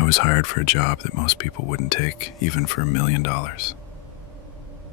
I was hired for a job that most people wouldn't take, even for $1 million.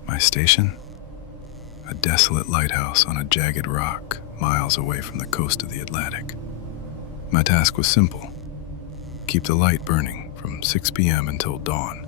My station? A desolate lighthouse on a jagged rock, miles away from the coast of the Atlantic. My task was simple: keep the light burning from 6 p.m. until dawn.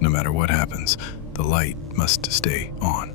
No matter what happens, the light must stay on.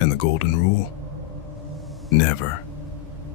And the golden rule? Never,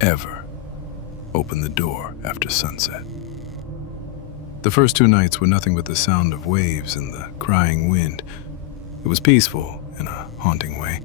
ever open the door after sunset. The first 2 nights were nothing but the sound of waves and the crying wind. It was peaceful in a haunting way.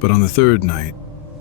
But on the 3rd night,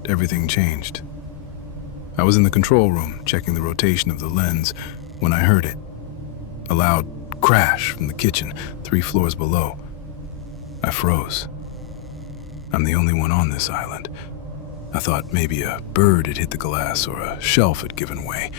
everything changed. I was in the control room, checking the rotation of the lens, when I heard it. A loud crash from the kitchen, 3 floors below. I froze. I'm the only one on this island. I thought maybe a bird had hit the glass or a shelf had given way.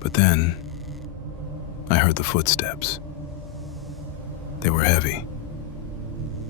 But then, I heard the footsteps. They were heavy,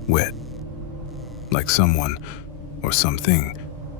wet, like someone or something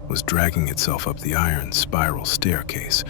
was dragging itself up the iron spiral staircase,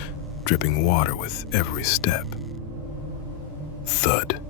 dripping water with every step. Thud.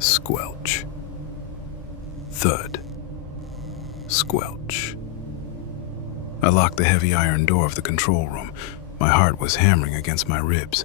Squelch. Thud. Squelch. I locked the heavy iron door of the control room. My heart was hammering against my ribs.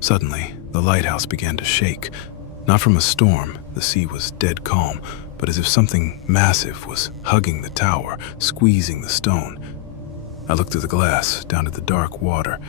Suddenly, the lighthouse began to shake. Not from a storm, the sea was dead calm, but as if something massive was hugging the tower, squeezing the stone. I looked through the glass, down at the dark water,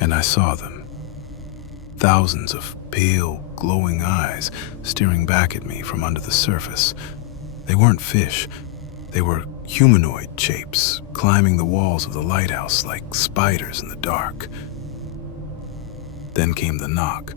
and I saw them. Thousands of pale, glowing eyes staring back at me from under the surface. They weren't fish. They were humanoid shapes, climbing the walls of the lighthouse like spiders in the dark. Then came the knock.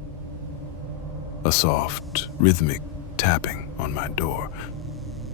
A soft, rhythmic tapping on my door.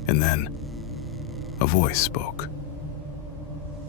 And then a voice spoke.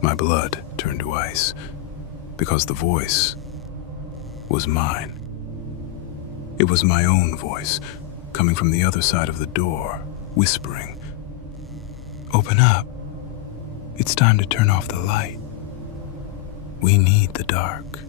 My blood turned to ice, because the voice was mine. It was my own voice, coming from the other side of the door, whispering, "Open up. It's time to turn off the light. We need the dark."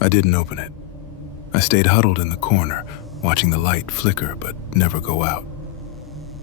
I didn't open it. I stayed huddled in the corner, watching the light flicker but never go out.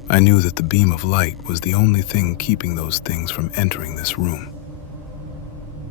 I knew that the beam of light was the only thing keeping those things from entering this room.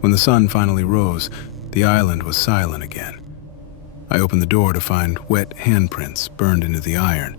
When the sun finally rose, the island was silent again. I opened the door to find wet handprints burned into the iron,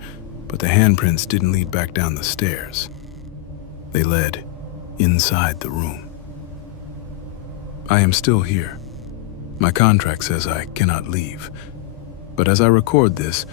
but the handprints didn't lead back down the stairs. They led inside the room. I am still here. My contract says I cannot leave, but as I record this,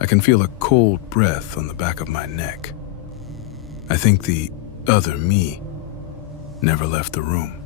I can feel a cold breath on the back of my neck. I think the other me never left the room.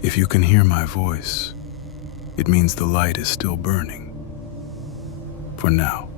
If you can hear my voice, it means the light is still burning. For now.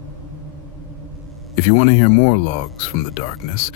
If you want to hear more logs from the darkness,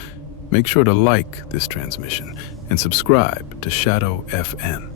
make sure to like this transmission and subscribe to Shadow FN.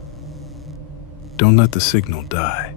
Don't let the signal die.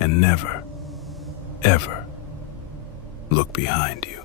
And never, ever look behind you.